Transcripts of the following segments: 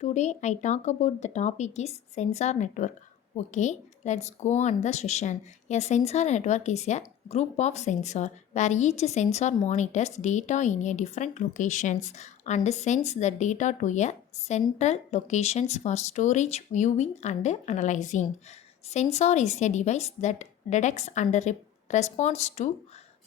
Today I talk about the topic is sensor network. Okay, let's go on the session. A sensor network is a group of sensor where each sensor monitors data in a different locations and sends the data to a central locations for storage, viewing and analyzing. Sensor is a device that detects and responds to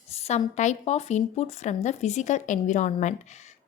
some type of input from the physical environment.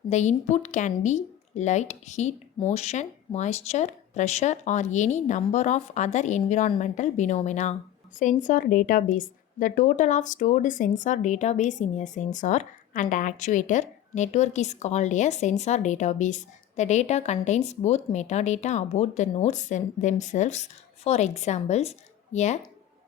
The input can be light, heat, motion, moisture, pressure, or any number of other environmental phenomena. Sensor database. The total of stored sensor database in a sensor and actuator network is called a sensor database. The data contains both metadata about the nodes themselves, for examples, a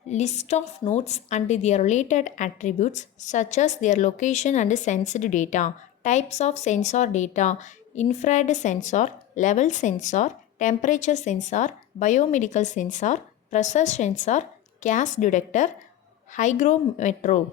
list of nodes and their related attributes such as their location and sensed data, types of sensor data, infrared sensor, level sensor, temperature sensor, biomedical sensor, pressure sensor, gas detector, hygrometro.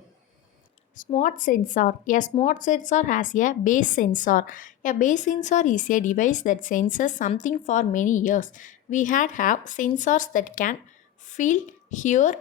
Smart sensor. A smart sensor has a base sensor. A base sensor is a device that senses something for many years. We have sensors that can feel, hear,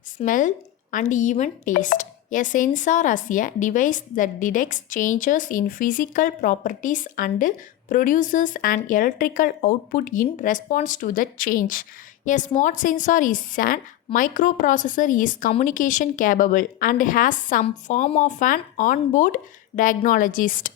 smell, and even taste. A sensor is a device that detects changes in physical properties and produces an electrical output in response to the change. A smart sensor is an microprocessor is communication capable and has some form of an onboard diagnostic.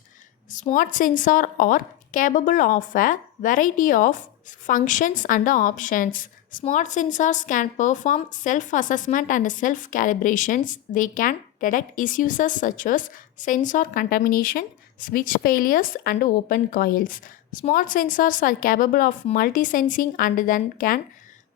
Smart sensors are capable of a variety of functions and options. Smart sensors can perform self-assessment and self-calibrations. They can detect issues such as sensor contamination, switch failures, and open coils. Smart sensors are capable of multi-sensing and then can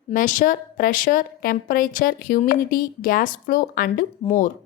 measure pressure, temperature, humidity, gas flow, and more.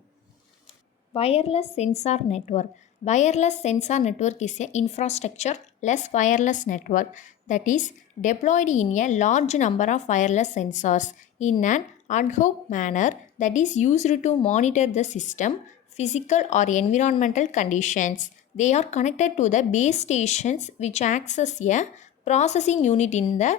Wireless sensor network. Wireless sensor network is an infrastructure less wireless network that is deployed in a large number of wireless sensors in an ad hoc manner that is used to monitor the system, physical or environmental conditions. They are connected to the base stations which acts as a processing unit in the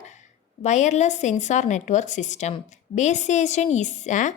wireless sensor network system. Base station is a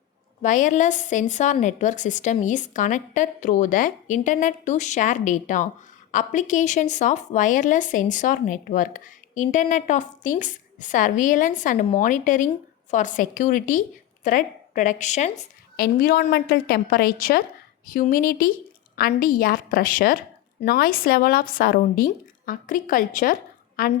wireless sensor network system is connected through the internet to share data. Applications of wireless sensor network. Internet of Things, surveillance and monitoring for security, threat predictions, environmental temperature, humidity and air pressure, noise level of surrounding, agriculture and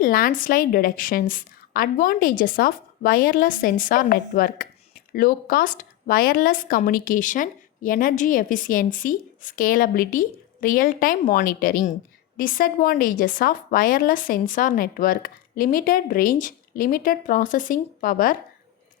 landslide detections. Advantages of wireless sensor network: low cost, wireless communication, energy efficiency, scalability, real time monitoring. Disadvantages of wireless sensor network: limited range, limited processing power,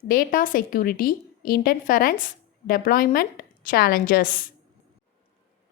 data security, interference, deployment challenges.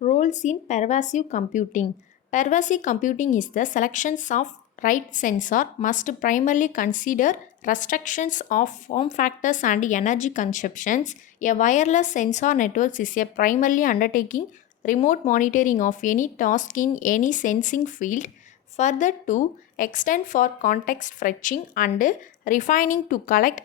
Roles in pervasive computing. Pervasive computing is the selections of right sensor must primarily consider restrictions of form factors and energy consumptions. A wireless sensor network is a primarily undertaking remote monitoring of any task in any sensing field, further to extend for context fetching and refining to collect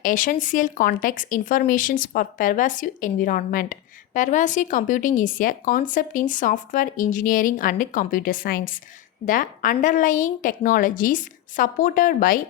essential context informations for pervasive environment. Pervasive computing is a concept in software engineering and computer science. The underlying technologies supported by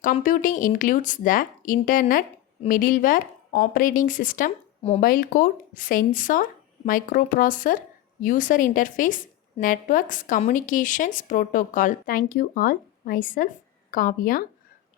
computing includes the internet, middleware, operating system, mobile code, sensor, microprocessor, user interface, networks, communications protocol. Thank you all. Myself, Kavya,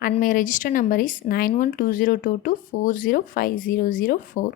and my register number is 912022405004.